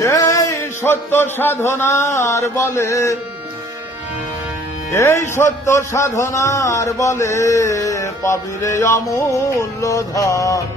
এই সত্য সাধনার বলে, এই সত্য সাধনার বলে পাবিরে অমূল্য ধন।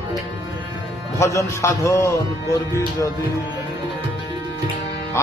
ভজন সাধন করবি যদি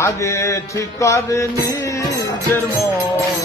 আগে ঠিক করে নিজের মন।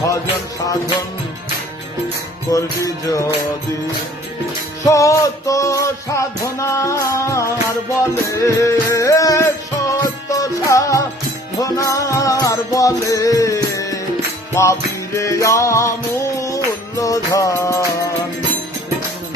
ভজন সাধন করবি যদি সত্য সাধনার বলে, সত্য সাধনার বলে পাবিরে অমূল্য ধন।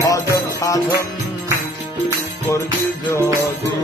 ভজন সাধন করবি যদি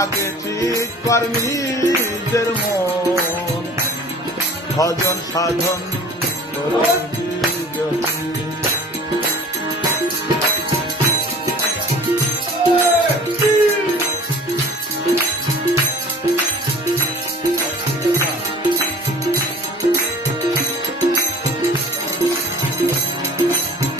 আগে ঠিক কর নিজের মন। ভজন সাধন করবি যদি।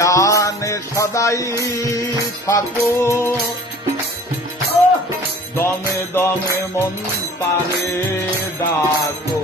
জ্ঞানে সদাই থাকো, দমে দমে মন তারে ডাকো।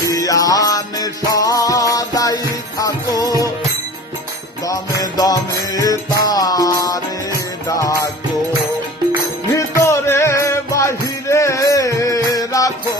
জ্ঞানে সদাই থাকো, দমে দমে তারে ডাকো। ভিতরে বাহিরে রাখো,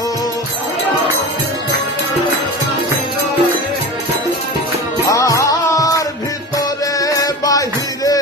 আর ভিতরে বাহিরে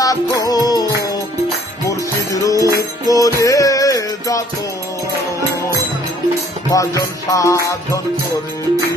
রাখো। মুর্শিদ রূপ করে যত ভজন সাধন করবি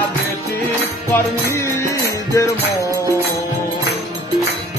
আগে ঠিক কর নিজের মন।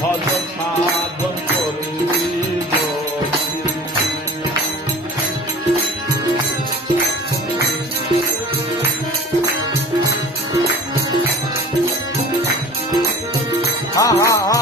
ভজন সাধন করবি হা হা হা।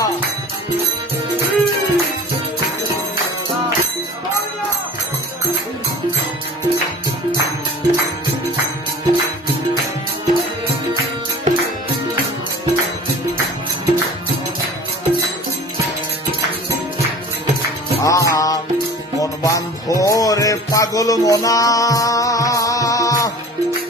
মন বান্ধরে পাগল মনা,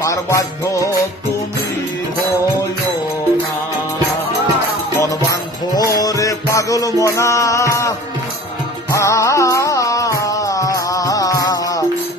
তার বাধ্য তুমি হইও না। মন বান্ধরে পাগল মনা,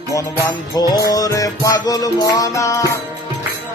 মন বান্ধরে পাগল মনা,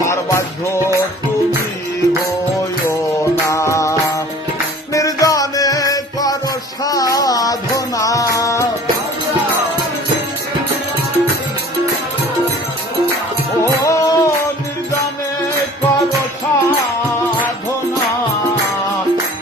তার বাধ্য তুমি হইও না। নির্জনে কর সাধনা, ও নির্জনে কর সাধনা।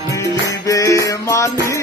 মিলিবে মানি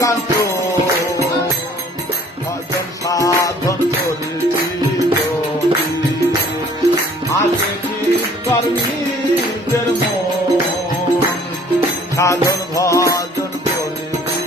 কান্ত, ভজন সাধন করিবি আগে ঠিক কর নিজের মন। সাধন ভজন করিবি।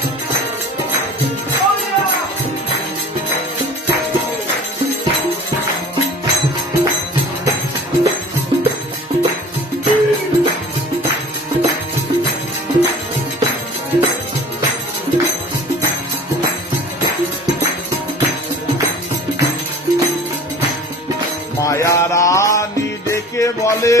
মায়া রানী ডেকে বলে,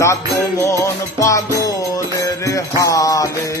ডাকো মন পাগলের হালে।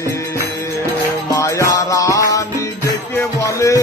মায়া রানী ডেকে বলে,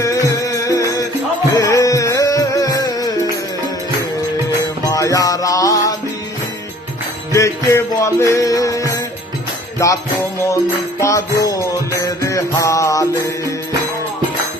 মায়া রানী ডেকে বলে, ডাকো মন পাগলের হালে।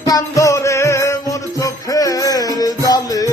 কান্দরে মন চোখের জলে,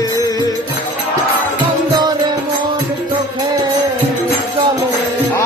কান্দরে মন চোখের জলে।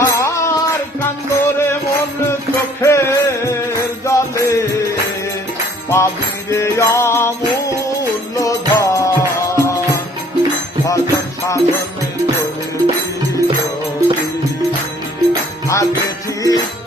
আর কান্দরে মন চোখের জলে পাবিরে অমূল্য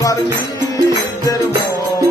ঠিকার নিজের মন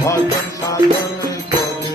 ভজন সাধন করে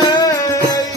এই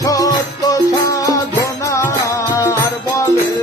সত্য সাধনার বলে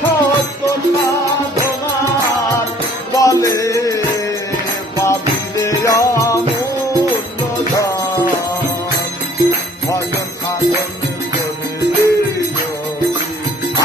সত্য সাধনার বলে পাবিরে অমূল্য ধন ভজন সাধন করে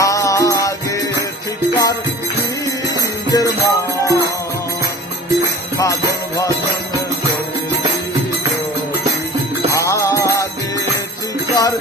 আগে ঠিকার নিজের মন সাধন ভজন করে আগে ঠিকার